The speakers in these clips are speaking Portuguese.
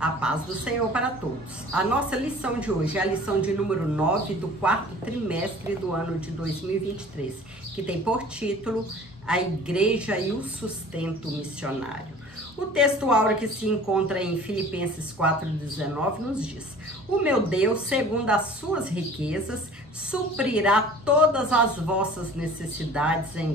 A paz do Senhor para todos. A nossa lição de hoje é a lição de número 9 do quarto trimestre do ano de 2023, que tem por título A Igreja e o Sustento Missionário. O texto áureo que se encontra em Filipenses 4,19 nos diz: O meu Deus, segundo as suas riquezas, suprirá todas as vossas necessidades em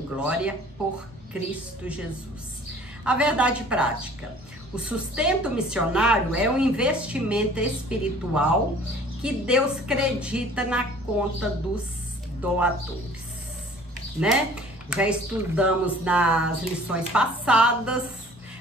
glória por Cristo Jesus. A verdade prática: o sustento missionário é um investimento espiritual que Deus acredita na conta dos doadores, né? Já estudamos nas lições passadas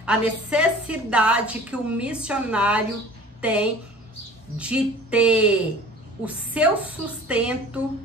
a necessidade que o missionário tem de ter o seu sustento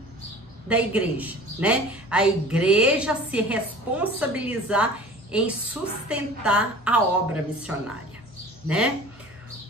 da igreja, né? A igreja se responsabilizar em sustentar a obra missionária, né?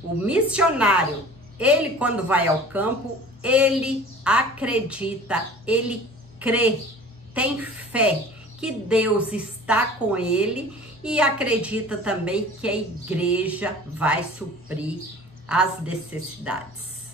O missionário, ele quando vai ao campo, ele acredita, ele crê, tem fé que Deus está com ele e acredita também que a igreja vai suprir as necessidades.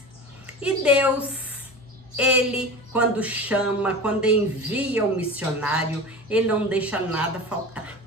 E Deus, ele quando chama, quando envia o missionário, ele não deixa nada faltar,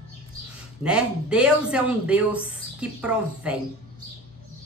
né? Deus é um Deus que provém,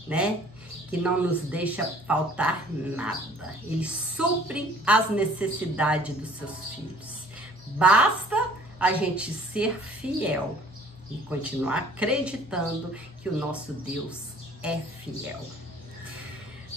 né? Que não nos deixa faltar nada. Ele supre as necessidades dos seus filhos. Basta a gente ser fiel e continuar acreditando que o nosso Deus é fiel.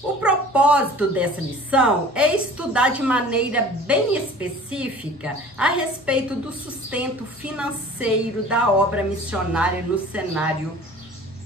O propósito dessa lição é estudar de maneira bem específica a respeito do sustento financeiro da obra missionária no cenário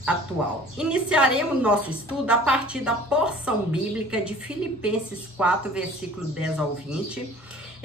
atual. Iniciaremos nosso estudo a partir da porção bíblica de Filipenses 4, versículo 10 ao 20.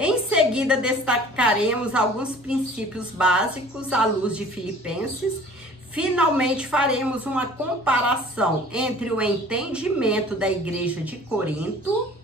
Em seguida, destacaremos alguns princípios básicos à luz de Filipenses. Finalmente, faremos uma comparação entre o entendimento da igreja de Corinto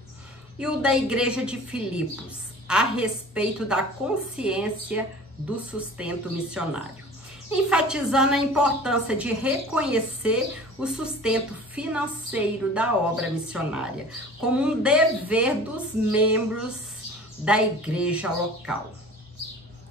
e o da igreja de Filipos a respeito da consciência do sustento missionário, enfatizando a importância de reconhecer o sustento financeiro da obra missionária como um dever dos membros da igreja local.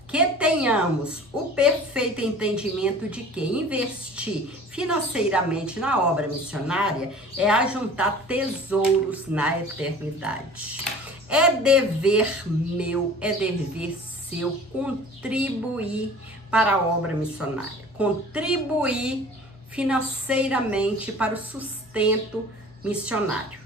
Que tenhamos o perfeito entendimento de que investir financeiramente na obra missionária é ajuntar tesouros na eternidade. É dever meu, é dever seu contribuir para a obra missionária, contribuir financeiramente para o sustento missionário,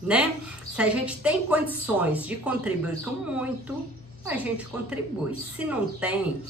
né? Se a gente tem condições de contribuir com muito, a gente contribui. Se não tem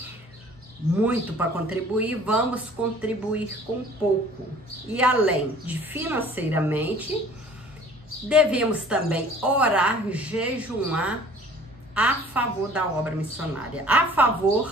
muito para contribuir, vamos contribuir com pouco. E além de financeiramente, devemos também orar, jejuar a favor da obra missionária, a favor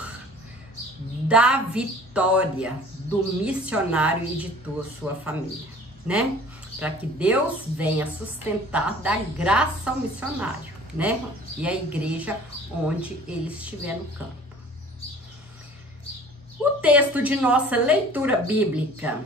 da vitória do missionário e de toda a sua família, né? Para que Deus venha sustentar da graça ao missionário, né? E a igreja onde ele estiver no campo. O texto de nossa leitura bíblica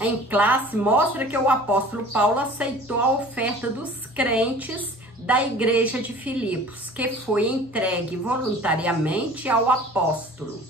em classe mostra que o apóstolo Paulo aceitou a oferta dos crentes da igreja de Filipos, que foi entregue voluntariamente ao apóstolo,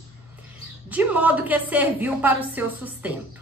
de modo que serviu para o seu sustento.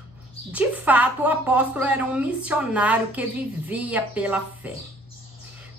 De fato, o apóstolo era um missionário que vivia pela fé.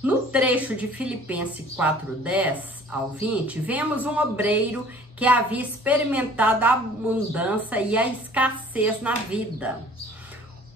No trecho de Filipenses 4:10 ao 20, vemos um obreiro que havia experimentado a abundância e a escassez na vida.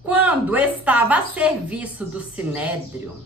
Quando estava a serviço do Sinédrio,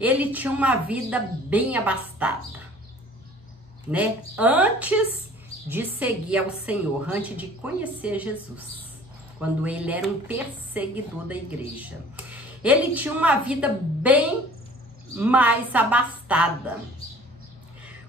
ele tinha uma vida bem abastada, né? Antes de seguir ao Senhor, antes de conhecer Jesus, quando ele era um perseguidor da igreja. Ele tinha uma vida bem mais abastada.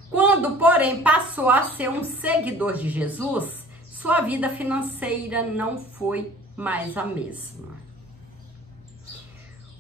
Quando, porém, passou a ser um seguidor de Jesus, sua vida financeira não foi mais a mesma.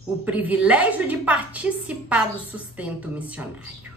O privilégio de participar do sustento missionário.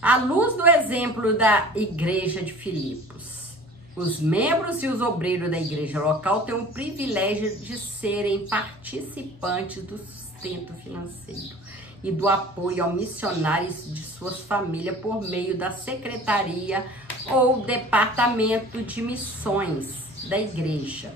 À luz do exemplo da igreja de Filipos, Os membros e os obreiros da igreja local têm o privilégio de serem participantes do sustento financeiro e do apoio aos missionários de suas famílias por meio da secretaria ou departamento de missões da igreja.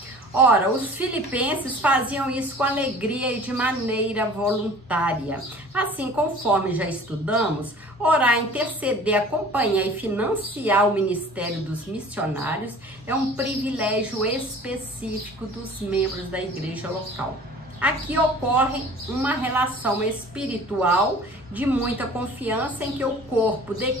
Ora, os filipenses faziam isso com alegria e de maneira voluntária. Assim, conforme já estudamos, orar, interceder, acompanhar e financiar o ministério dos missionários é um privilégio específico dos membros da igreja local. Aqui ocorre uma relação espiritual de muita confiança em que o corpo de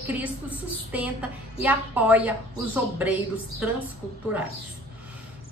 Cristo sustenta e apoia os obreiros transculturais.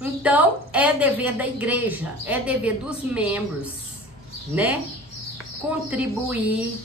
Então, é dever da igreja, é dever dos membros, né? Contribuir,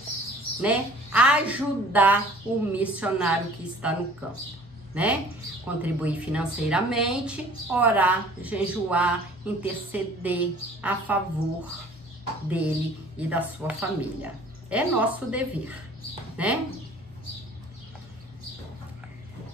né? Ajudar o missionário que está no campo, né? Contribuir financeiramente, orar, jejuar, interceder a favor dele e da sua família. É nosso dever, né?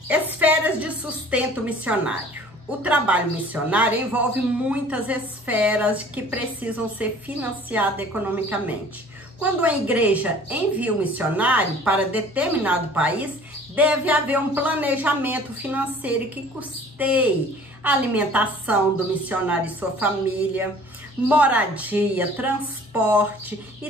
Esferas de sustento missionário. O trabalho missionário envolve muitas esferas que precisam ser financiadas economicamente. Quando a igreja envia um missionário para determinado país, deve haver um planejamento financeiro que custeie a alimentação do missionário e sua família, moradia, transporte e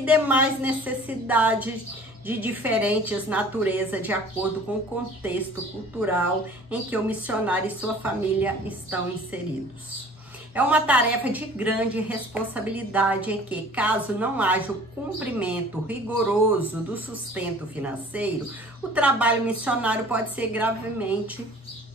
demais necessidades de diferentes naturezas de acordo com o contexto cultural em que o missionário e sua família estão inseridos. É uma tarefa de grande responsabilidade em que, caso não haja o cumprimento rigoroso do sustento financeiro, o trabalho missionário pode ser gravemente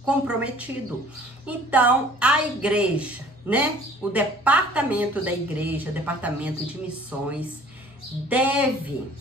comprometido. Então, a igreja, né, o departamento da igreja, departamento de missões, deve,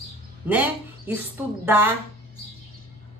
né, estudar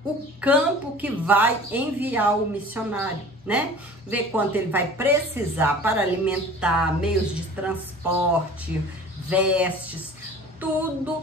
o campo que vai enviar o missionário, né? Ver quanto ele vai precisar para alimentar, meios de transporte, vestes, tudo,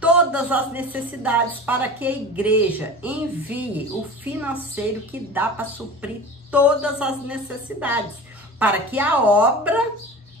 todas as necessidades para que a igreja envie o financeiro que dá para suprir todas as necessidades, para que a obra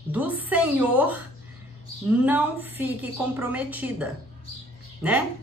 do Senhor não fique comprometida, né?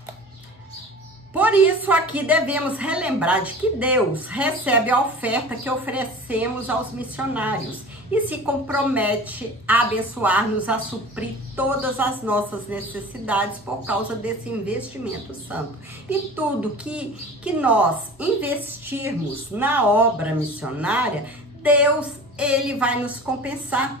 Por isso, aqui devemos relembrar de que Deus recebe a oferta que oferecemos aos missionários e se compromete a abençoar-nos, a suprir todas as nossas necessidades por causa desse investimento santo. E tudo que nós investirmos na obra missionária, Deus, ele vai nos compensar,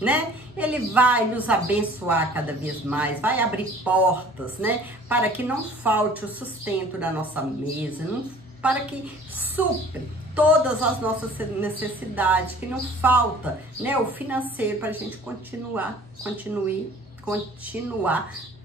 né? Ele vai nos abençoar cada vez mais, vai abrir portas, né? Para que não falte o sustento da nossa mesa, para que supre todas as nossas necessidades, que não falta, né? O financeiro para a gente continuar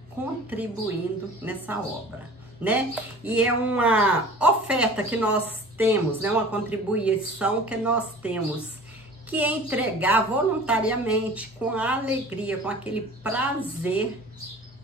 contribuindo nessa obra, né? E é uma oferta que nós temos, né? Uma contribuição que nós temos que entregar voluntariamente, com a alegria, com aquele prazer,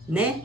né,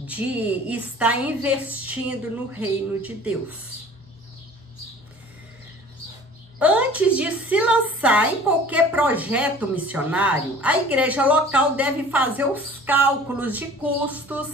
de estar investindo no reino de Deus. Antes de se lançar em qualquer projeto missionário, a igreja local deve fazer os cálculos de custos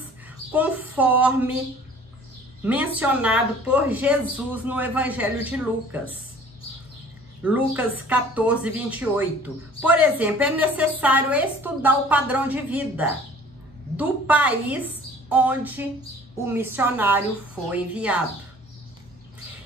conforme mencionado por Jesus no Evangelho de Lucas. Lucas 14, 28. Por exemplo, é necessário estudar o padrão de vida do país onde o missionário foi enviado.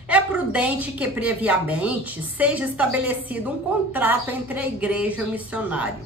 É prudente que previamente seja estabelecido um contrato entre a igreja e o missionário,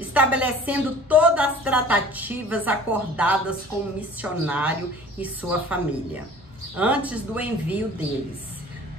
estabelecendo todas as tratativas acordadas com o missionário e sua família, antes do envio deles.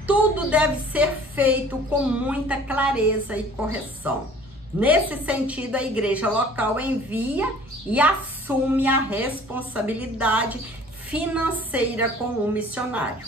Tudo deve ser feito com muita clareza e correção. Nesse sentido, a igreja local envia e assume a responsabilidade financeira com o missionário.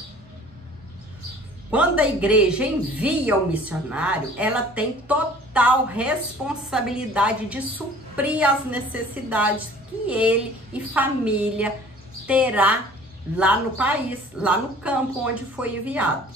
Quando a igreja envia o missionário, ela tem total responsabilidade de suprir as necessidades que ele e família terá lá no país, lá no campo onde foi enviado.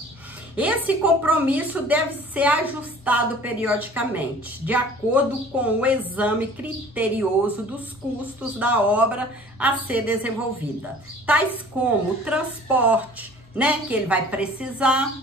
Esse compromisso deve ser ajustado periodicamente, de acordo com o exame criterioso dos custos da obra a ser desenvolvida, tais como o transporte, né, que ele vai precisar,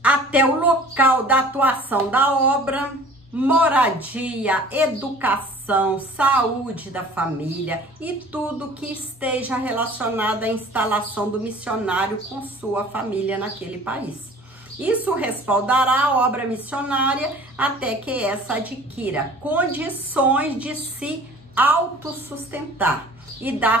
até o local da atuação da obra, moradia, educação, saúde da família e tudo que esteja relacionado à instalação do missionário com sua família naquele país. Isso respaldará a obra missionária até que essa adquira condições de se autossustentar e dar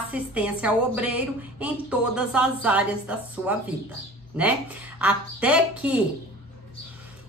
assistência ao obreiro em todas as áreas da sua vida, né? Até que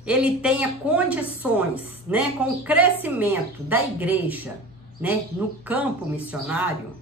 ele tenha condições, né, com o crescimento da igreja, né, no campo missionário,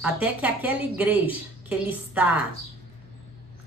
até que aquela igreja que ele está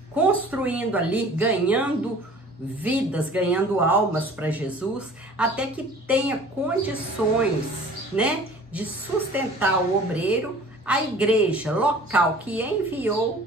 construindo ali, ganhando vidas, ganhando almas para Jesus, até que tenha condições, né, de sustentar o obreiro, a igreja local que enviou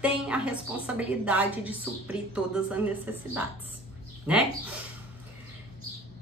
tem a responsabilidade de suprir todas as necessidades, né?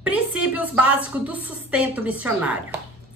Princípios básicos do sustento missionário.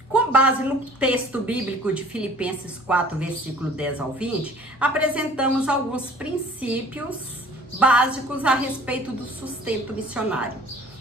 Com base no texto bíblico de Filipenses 4, versículo 10 ao 20, apresentamos alguns princípios básicos a respeito do sustento missionário.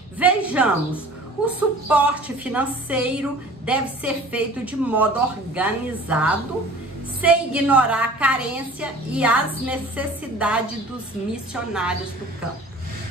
Vejamos, o suporte financeiro deve ser feito de modo organizado, sem ignorar a carência e as necessidades dos missionários do campo,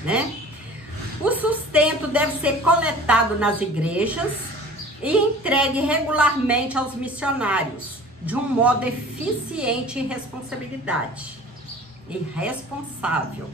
né? O sustento deve ser coletado nas igrejas e entregue regularmente aos missionários, de um modo eficiente e responsável.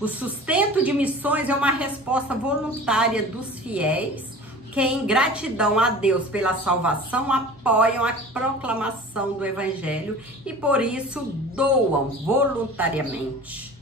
O sustento de missões é uma resposta voluntária dos fiéis que, em gratidão a Deus pela salvação, apoiam a proclamação do Evangelho e, por isso, doam voluntariamente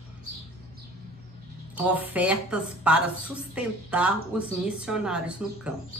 ofertas para sustentar os missionários no campo.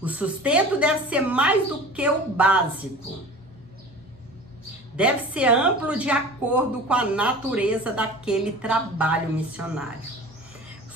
O sustento deve ser mais do que o básico. Deve ser amplo de acordo com a natureza daquele trabalho missionário.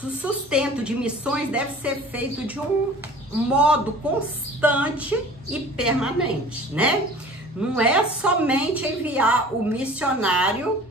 O sustento de missões deve ser feito de um modo constante e permanente, né? Não é somente enviar o missionário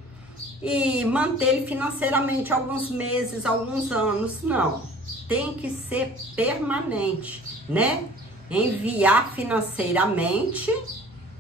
e manter ele financeiramente alguns meses, alguns anos, não. Tem que ser permanente, né? Enviar financeiramente,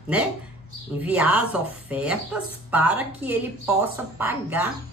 né? Enviar as ofertas para que ele possa pagar,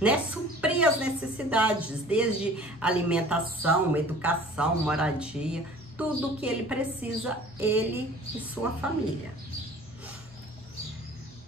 né? Suprir as necessidades, desde alimentação, educação, moradia, tudo que ele precisa, ele e sua família.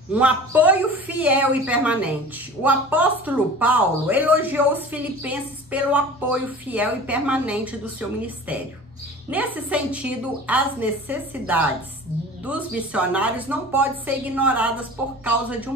Um apoio fiel e permanente. O apóstolo Paulo elogiou os filipenses pelo apoio fiel e permanente do seu ministério. Nesse sentido, as necessidades dos missionários não podem ser ignoradas por causa de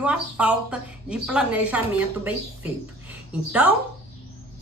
uma falta de planejamento bem feito. Então,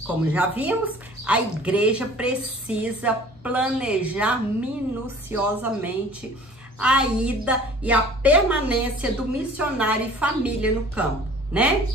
como já vimos, a igreja precisa planejar minuciosamente a ida e a permanência do missionário e família no campo, né?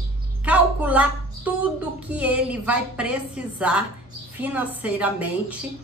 Calcular tudo que ele vai precisar financeiramente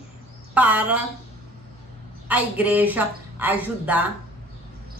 para a igreja ajudar,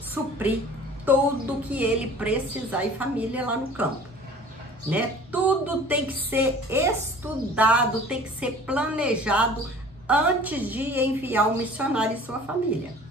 suprir tudo que ele precisar e família lá no campo, né? Tudo tem que ser estudado, tem que ser planejado antes de enviar o missionário e sua família.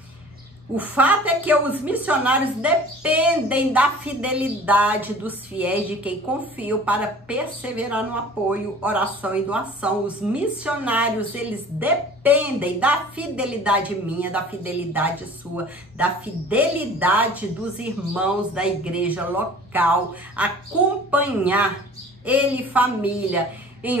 O fato é que os missionários dependem da fidelidade dos fiéis de quem confiam para perseverar no apoio, oração e doação. Os missionários, eles dependem da fidelidade minha, da fidelidade sua, da fidelidade dos irmãos da igreja local, acompanhar ele e família em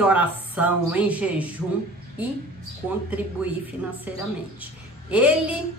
oração, em jejum e contribuir financeiramente. Ele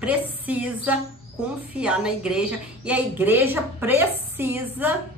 precisa confiar na igreja e a igreja precisa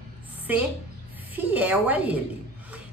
ser fiel a ele.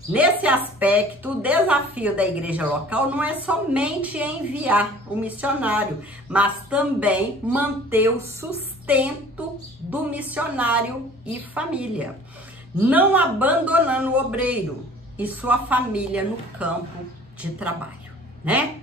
Nesse aspecto, o desafio da igreja local não é somente enviar o missionário, mas também manter o sustento do missionário e família, não abandonando o obreiro e sua família no campo de trabalho, né?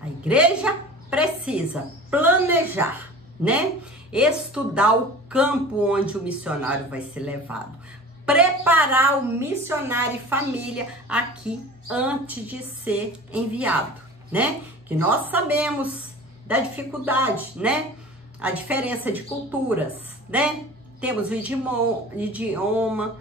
A igreja precisa planejar, né? Estudar o campo onde o missionário vai ser levado, preparar o missionário e família aqui antes de ser enviado, né? Que nós sabemos da dificuldade, né? A diferença de culturas, né? Temos o idioma,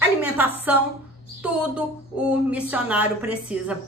alimentação, tudo o missionário precisa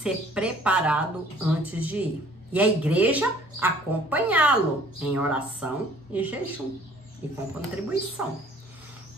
ser preparado antes de ir. E a igreja acompanhá-lo em oração e jejum e com contribuição,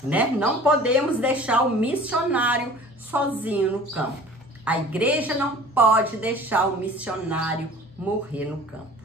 né? Não podemos deixar o missionário sozinho no campo. A igreja não pode deixar o missionário morrer no campo,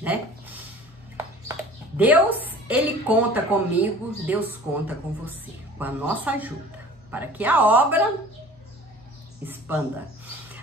né? Deus, ele conta comigo, Deus conta com você, com a nossa ajuda, para que a obra expanda.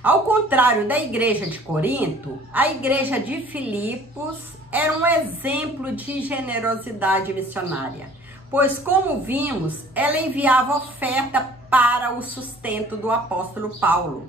Ao contrário da igreja de Corinto, a igreja de Filipos era um exemplo de generosidade missionária, pois, como vimos, ela enviava oferta para o sustento do apóstolo Paulo.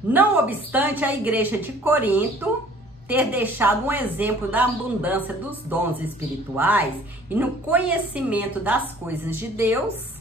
Não obstante a igreja de Corinto ter deixado um exemplo da abundância dos dons espirituais e no conhecimento das coisas de Deus,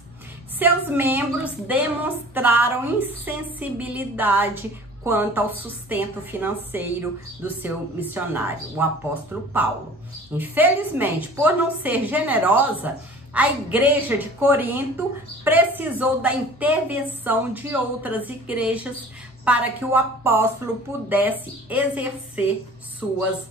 seus membros demonstraram insensibilidade quanto ao sustento financeiro do seu missionário, o apóstolo Paulo. Infelizmente, por não ser generosa, a igreja de Corinto precisou da intervenção de outras igrejas para que o apóstolo pudesse exercer suas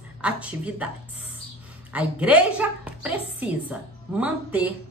atividades. A igreja precisa manter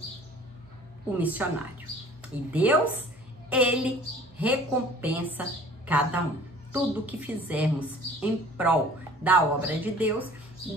o missionário. E Deus, ele recompensa cada um. Tudo que fizermos em prol da obra de Deus,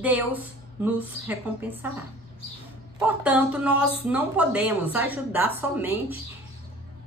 Deus nos recompensará. Portanto, nós não podemos ajudar somente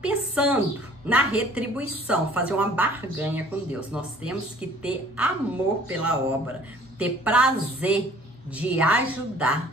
pensando na retribuição, fazer uma barganha com Deus. Nós temos que ter amor pela obra, ter prazer de ajudar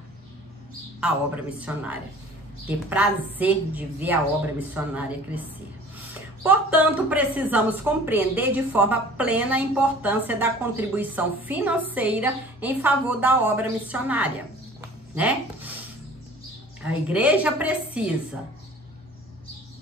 a obra missionária, ter prazer de ver a obra missionária crescer. Portanto, precisamos compreender de forma plena a importância da contribuição financeira em favor da obra missionária, né? A igreja precisa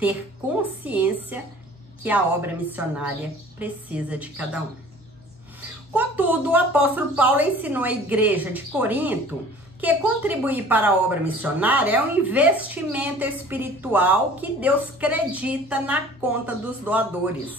ter consciência que a obra missionária precisa de cada um. Contudo, o apóstolo Paulo ensinou à igreja de Corinto que contribuir para a obra missionária é um investimento espiritual que Deus acredita na conta dos doadores.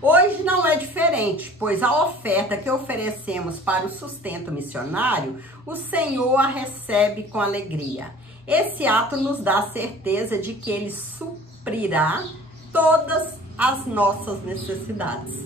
Hoje não é diferente, pois a oferta que oferecemos para o sustento missionário, o Senhor a recebe com alegria. Esse ato nos dá a certeza de que Ele suprirá todas as nossas necessidades.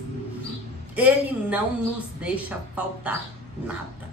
Ele não nos deixa faltar nada.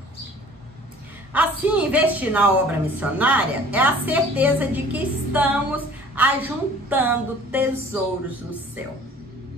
Assim, investir na obra missionária é a certeza de que estamos ajuntando tesouros no céu,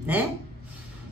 né?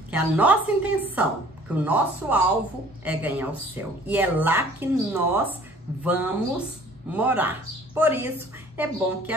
Que a nossa intenção, que o nosso alvo é ganhar o céu. E é lá que nós vamos morar. Por isso, é bom que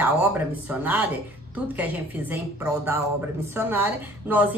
a obra missionária, tudo que a gente fizer em prol da obra missionária, nós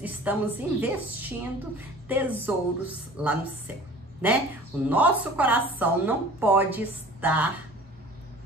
estamos investindo tesouros lá no céu, né? O nosso coração não pode estar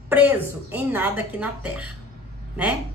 preso em nada aqui na terra, né?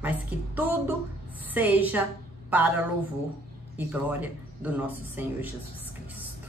Mas que tudo seja para louvor e glória do nosso Senhor Jesus Cristo.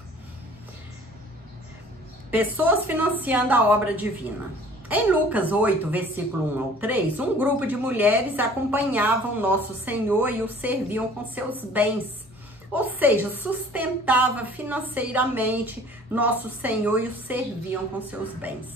Pessoas financiando a obra divina. Em Lucas 8, versículo 1 ao 3, um grupo de mulheres acompanhavam nosso Senhor e o serviam com seus bens. Ou seja, sustentava financeiramente nosso Senhor e o serviam com seus bens.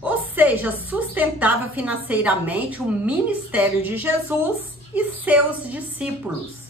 Ou seja, sustentava financeiramente o ministério de Jesus e seus discípulos.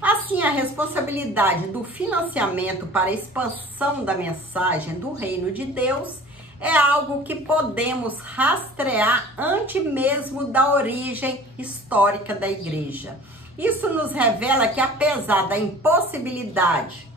Assim, a responsabilidade do financiamento para a expansão da mensagem do reino de Deus é algo que podemos rastrear antes mesmo da origem histórica da igreja. Isso nos revela que, apesar da impossibilidade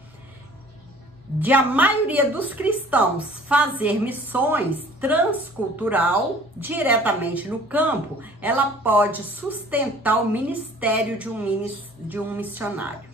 de a maioria dos cristãos fazer missões transcultural diretamente no campo, ela pode sustentar o ministério de um missionário.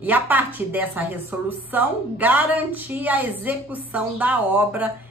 E a partir dessa resolução, garantir a execução da obra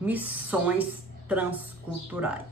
Missões Transculturais.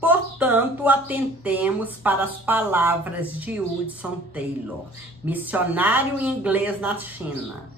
Portanto, atentemos para as palavras de Hudson Taylor, missionário inglês na China.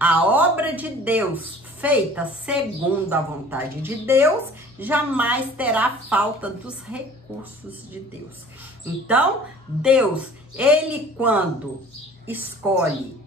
A obra de Deus, feita segundo a vontade de Deus, jamais terá falta dos recursos de Deus. Então, Deus, ele quando escolhe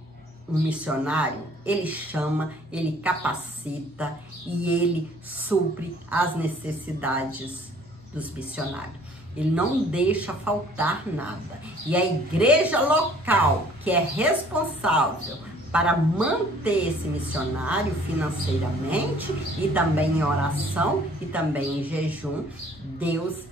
um missionário, ele chama, ele capacita e ele supre as necessidades dos missionários. Ele não deixa faltar nada. E a igreja local, que é responsável para manter esse missionário financeiramente e também em oração e também em jejum, Deus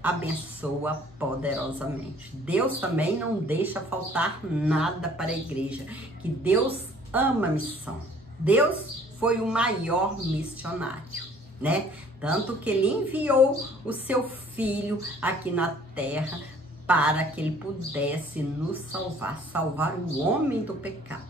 abençoa poderosamente. Deus também não deixa faltar nada para a igreja, que Deus ama a missão. Deus foi o maior missionário, né? Tanto que ele enviou o seu filho aqui na terra para que ele pudesse nos salvar o homem do pecado,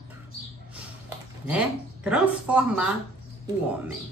né? Transformar o homem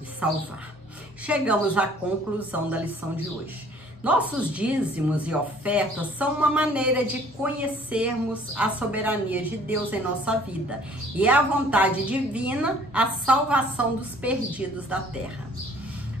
e salvar. Chegamos à conclusão da lição de hoje. Nossos dízimos e ofertas são uma maneira de conhecermos a soberania de Deus em nossa vida. E é a vontade divina a salvação dos perdidos da terra.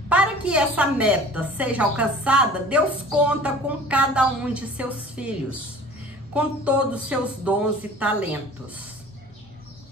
Para que essa meta seja alcançada, Deus conta com cada um de seus filhos, com todos os seus dons e talentos.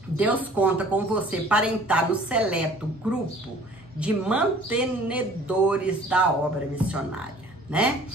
Deus conta com você para entrar no seleto grupo de mantenedores da obra missionária, né?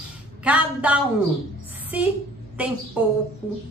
Cada um, se tem pouco,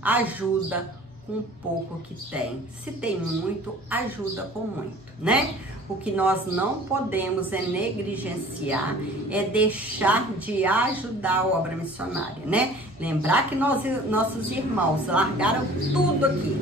ajuda com o pouco que tem. Se tem muito, ajuda com muito, né? O que nós não podemos é negligenciar, é deixar de ajudar a obra missionária, né? Lembrar que nossos irmãos largaram tudo aqui,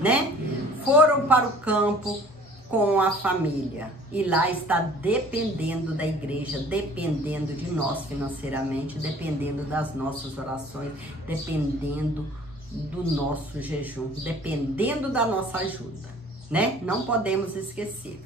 né? Foram para o campo com a família e lá está dependendo da igreja, dependendo de nós financeiramente, dependendo das nossas orações, dependendo do nosso jejum, dependendo da nossa ajuda, né? Não podemos esquecer.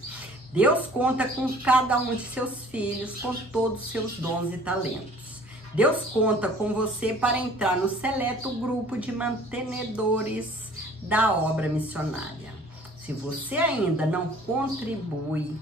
Deus conta com cada um de seus filhos, com todos os seus dons e talentos. Deus conta com você para entrar no seleto grupo de mantenedores da obra missionária. Se você ainda não contribui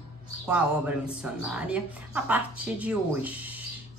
com a obra missionária, a partir de hoje,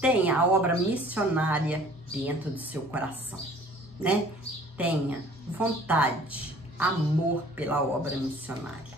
tenha a obra missionária dentro do seu coração, né? Tenha vontade, amor pela obra missionária.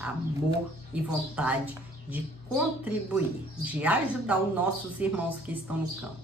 Amor e vontade de contribuir, de ajudar os nossos irmãos que estão no campo.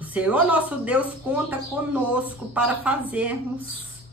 O Senhor nosso Deus conta conosco para fazermos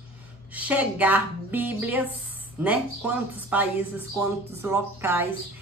chegar Bíblias, né? Quantos países, quantos locais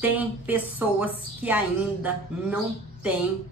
tem pessoas que ainda não têm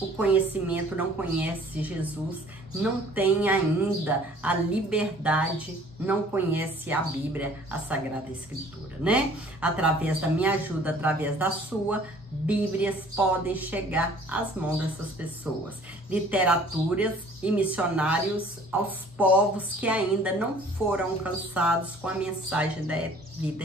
o conhecimento, não conhece Jesus, não tem ainda a liberdade, não conhece a Bíblia, a Sagrada Escritura, né? Através da minha ajuda, através da sua, Bíblias podem chegar às mãos dessas pessoas. Literaturas e missionários aos povos que ainda não foram alcançados com a mensagem da vida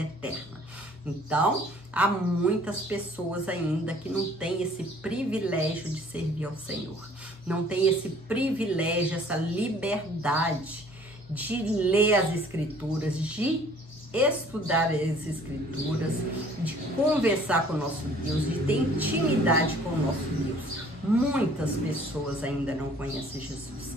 eterna. Então, há muitas pessoas ainda que não têm esse privilégio de servir ao Senhor. Não tem esse privilégio, essa liberdade de ler as Escrituras, de estudar as Escrituras, de conversar com o nosso Deus, de ter intimidade com o nosso Deus. Muitas pessoas ainda não conhecem Jesus.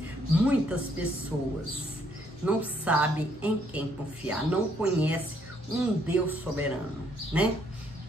Muitas pessoas não sabem em quem confiar, não conhecem um Deus soberano, né?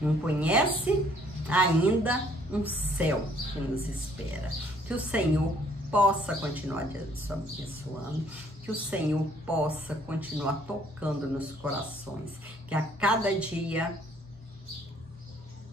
Não conhece ainda um céu que nos espera. Que o Senhor possa continuar abençoando, que que o Senhor possa continuar tocando nos corações, que a cada dia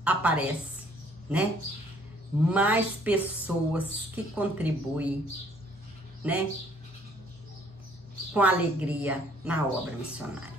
aparece, né, mais pessoas que contribuem, né, com alegria na obra missionária.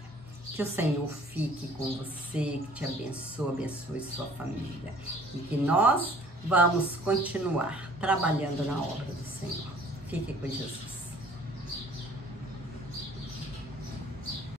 Que o Senhor fique com você, que te abençoe sua família. E que nós vamos continuar trabalhando na obra do Senhor. Fique com Jesus.